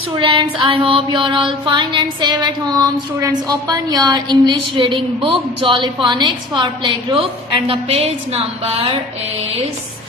students, I hope you are all fine and safe at home. Students, open your English reading book Jolly Phonics for Playgroup, and the page number is,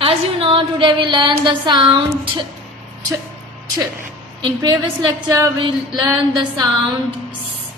as you know, today we learned the sound t. In previous lecture we learned the sound s,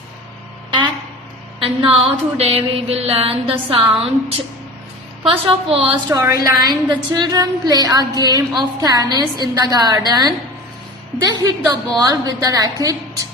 and now today we will learn the sound t. First of all, storyline. The children play a game of tennis in the garden. They hit the ball with the racket.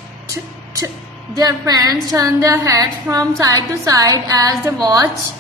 Their friends turn their heads from side to side as they watch.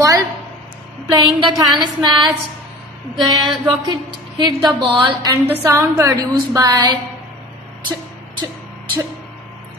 While playing the tennis match, the racket hit the ball and the sound produced by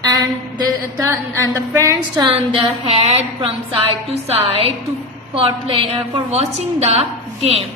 and the friends turn their head from side to side for watching the game.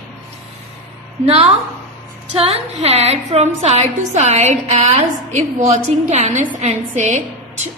Now turn head from side to side as if watching tennis and say t.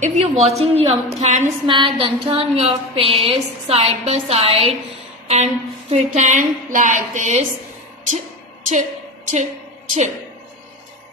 If you're watching your tennis match, then turn your face side by side and pretend like this t.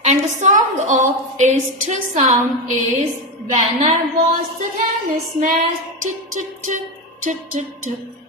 And the song of its t sound is when I watch the tennis match t.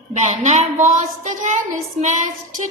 When I watch the tennis match t.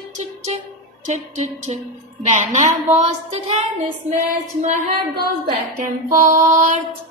When I watch the tennis match, my head goes back and forth.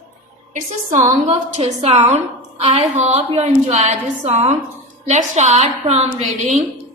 It's a song of t sound. I hope you enjoy this song. Let's start from reading.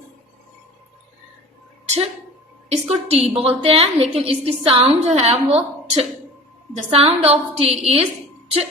T. इसको T बोलते हैं, लेकिन इसकी sound जो है वो ठ. The sound of T is t.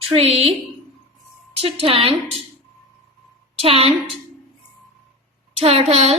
Tree, tent, turtle.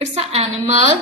It's an animal.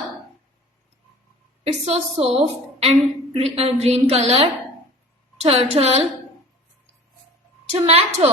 It's so soft and green color. Turtle. Tomato.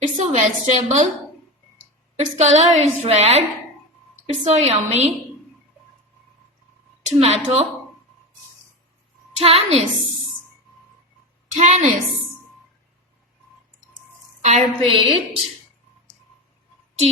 It's a vegetable. Its color is red. It's so yummy. Tomato. Tennis. I repeat. T.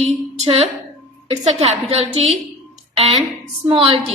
It's a capital T and small t.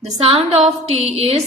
The sound of T is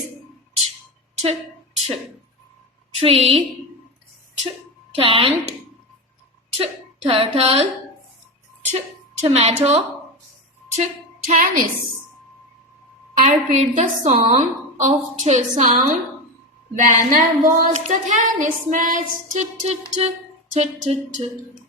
t. Tree. Tent. Turtle. Tomato. Tennis. I repeat the song of T sound. When I watch the tennis match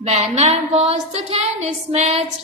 When I watch the tennis match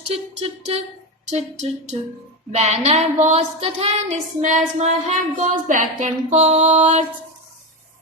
When I watch the tennis match, my head goes back and forth.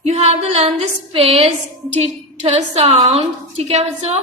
You have to learn this phrase t sound. ठीक है बच्चों?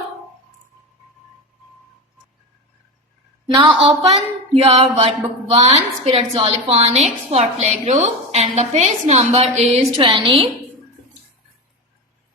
Now open your workbook 1, Spirit Jolly Phonics for Playgroup, and the page number is 20.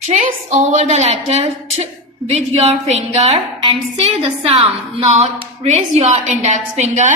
Trace over the letter T with your finger and say the sound. Now raise your index finger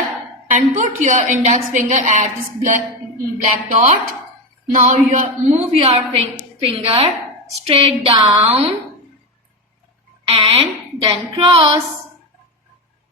and put your index finger at this black dot. Now move your finger straight down and then cross.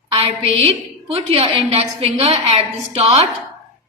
I repeat, put your index finger at this dot.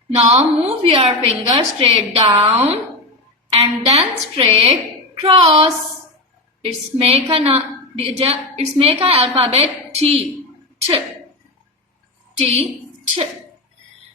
Now move your finger straight down and then straight cross. It's make an alphabet T.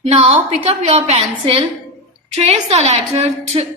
Now pick up your pencil. Trace the letter T.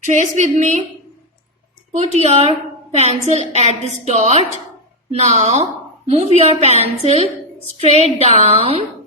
Trace with me. Put your pencil at this dot. Now move your pencil straight down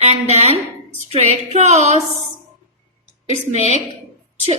and then straight cross. It's make T.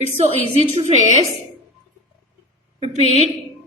It's so easy to trace. Repeat.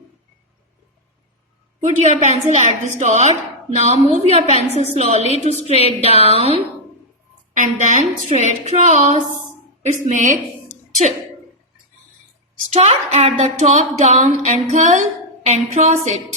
Put your pencil at this dot. Now move your pencil slowly to straight down and then straight cross. It's make T. Start at the top down and curl and cross it.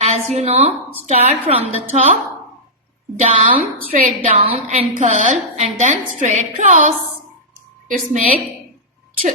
As you know, start from the top, down, straight down and curl and then straight cross. It's make T.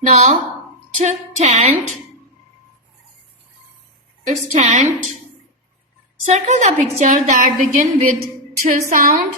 Now tent. It's tent. Circle the picture that begin with T sound.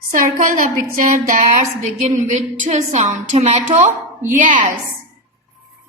Circle the picture that begin with T sound. Tomato? Yes.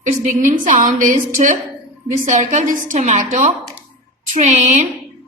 Its beginning sound is T. We circle this tomato. Train.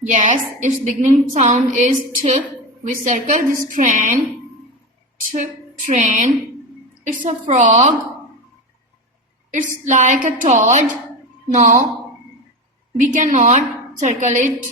Yes, its beginning sound is T. We circle this train. T. Train. It's a frog. It's like a toad. No, we cannot circle it.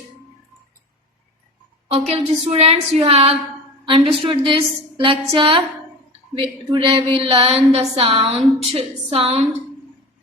Okay, students, you have understood this lecture. Today we learn the sound.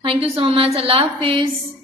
Thank you so much. Allah Hafiz.